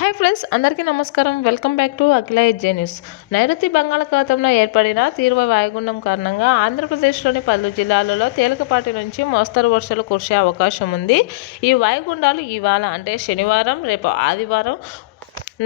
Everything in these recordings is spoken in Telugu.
హాయ్ ఫ్రెండ్స్, అందరికీ నమస్కారం. Welcome back to Akhila edge news. నైరుతి బంగాళాఖాతంలో ఏర్పడిన తీవ్ర వాయుగుండం కారణంగా ఆంధ్రప్రదేశ్లోని పలు జిల్లాలలో తేలికపాటి నుంచి మోస్తరు వర్షాలు కురిసే అవకాశం ఉంది. ఈ వాయుగుండాలు ఇవాళ అంటే శనివారం, రేపు ఆదివారం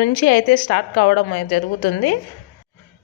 నుంచి అయితే స్టార్ట్ కావడం జరుగుతుంది.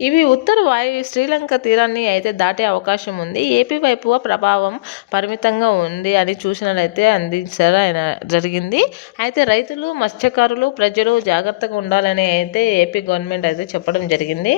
ఇవి ఉత్తర వాయు శ్రీలంక తీరాన్ని అయితే దాటే అవకాశం ఉంది. ఏపీ వైపు ప్రభావం పరిమితంగా ఉంది అని సూచనలైతే అందించడం జరిగింది. అయితే రైతులు, మత్స్యకారులు, ప్రజలు జాగ్రత్తగా ఉండాలని అయితే ఏపీ గవర్నమెంట్ అయితే చెప్పడం జరిగింది.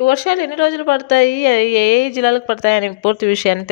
ఈ వర్షాలు ఎన్ని రోజులు పడతాయి, ఏ జిల్లాలకు పడతాయి అనే పూర్తి విషయాన్ని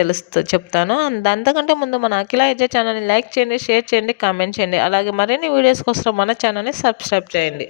చెప్తాను. అంతకంటే ముందు మన అఖిల ఎడ్జే ఛానల్ని లైక్ చేయండి, షేర్ చేయండి, కామెంట్ చేయండి. అలాగే మరిన్ని వీడియోస్ కోసం మన ఛానల్ని సబ్స్క్రైబ్ చేయండి.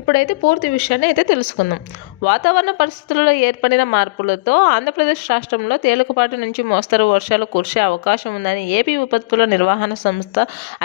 ఇప్పుడైతే పూర్తి విషయాన్ని అయితే తెలుసుకుందాం. వాతావరణ పరిస్థితుల్లో ఏర్పడిన మార్పులతో ఆంధ్రప్రదేశ్ రాష్ట్రంలో తేలికపాటి నుంచి మోస్తరు వర్షాలు కురిసే అవకాశం ఉందని ఏపీ విపత్తుల నిర్వహణ సంస్థ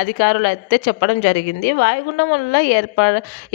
అధికారులు అయితే చెప్పడం జరిగింది. వాయుగుండం వల్ల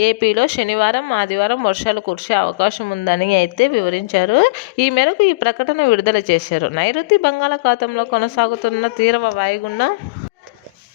ఏపీలో శనివారం, ఆదివారం వర్షాలు కురిసే అవకాశం ఉందని అయితే వివరించారు. ఈ మేరకు ఈ ప్రకటన విడుదల చేశారు. నైరుతి బంగాళాఖాతంలో కొనసాగుతున్న తీవ్ర వాయుగుండం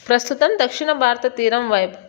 ప్రస్తుతం దక్షిణ భారత తీరం వైపు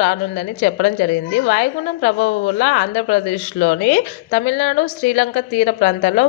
రానుందని చెప్పడం జరిగింది. వాయుగుండం ప్రభావం వల్ల ఆంధ్రప్రదేశ్లోని తమిళనాడు, శ్రీలంక తీర ప్రాంతాల్లో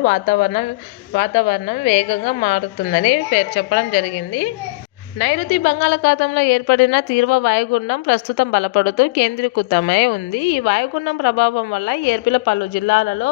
వాతావరణం వేగంగా మారుతుందని చెప్పడం జరిగింది. నైరుతి బంగాళాఖాతంలో ఏర్పడిన తీవ్ర వాయుగుండం ప్రస్తుతం బలపడుతూ కేంద్రీకృతమై ఉంది. ఈ వాయుగుండం ప్రభావం వల్ల ఏపీలో పలు జిల్లాలలో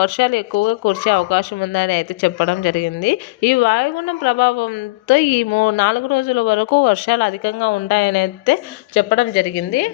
వర్షాలు ఎక్కువగా కురిసే అవకాశం ఉందని అయితే చెప్పడం జరిగింది. ఈ వాయుగుండం ప్రభావంతో ఈ 4 రోజుల వరకు వర్షాలు అధికంగా ఉంటాయని అయితే చెప్పడం జరిగింది.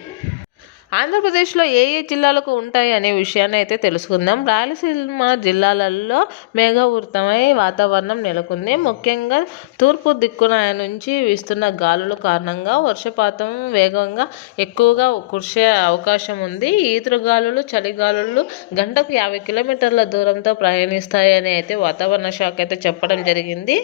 ఆంధ్రప్రదేశ్లో ఏ జిల్లాలకు ఉంటాయి అనే విషయాన్ని అయితే తెలుసుకుందాం. రాయలసీమ జిల్లాలలో మేఘావృతమై వాతావరణం నెలకొంది. ముఖ్యంగా తూర్పు దిక్కున నుంచి వీస్తున్న గాలుల కారణంగా వర్షపాతం వేగంగా ఎక్కువగా కురిసే అవకాశం ఉంది. ఈదురుగాలులు, చలిగాలులు గంటకు 50 కిలోమీటర్ల దూరంతో ప్రయాణిస్తాయని అయితే వాతావరణ శాఖ అయితే చెప్పడం జరిగింది.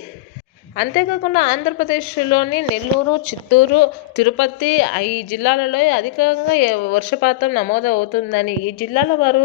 అంతేకాకుండా ఆంధ్రప్రదేశ్లోని నెల్లూరు, చిత్తూరు, తిరుపతి ఈ జిల్లాలలో అధికంగా వర్షపాతం నమోదు అవుతుందని, ఈ జిల్లాల వారు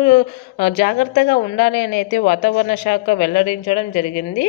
జాగ్రత్తగా ఉండాలి అని అయితే వాతావరణ శాఖ వెల్లడించడం జరిగింది.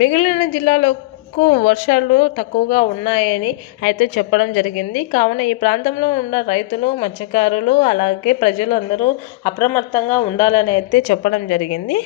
మిగిలిన జిల్లాలకు వర్షాలు తక్కువగా ఉన్నాయని అయితే చెప్పడం జరిగింది. కావున ఈ ప్రాంతంలో ఉన్న రైతులు, మత్స్యకారులు అలాగే ప్రజలు అందరూ అప్రమత్తంగా ఉండాలని అయితే చెప్పడం జరిగింది.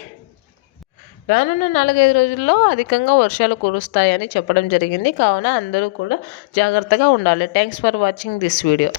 రానున్న 4-5 రోజుల్లో అధికంగా వర్షాలు కురుస్తాయని చెప్పడం జరిగింది. కావున అందరూ కూడా జాగ్రత్తగా ఉండాలి. Thanks for watching this video.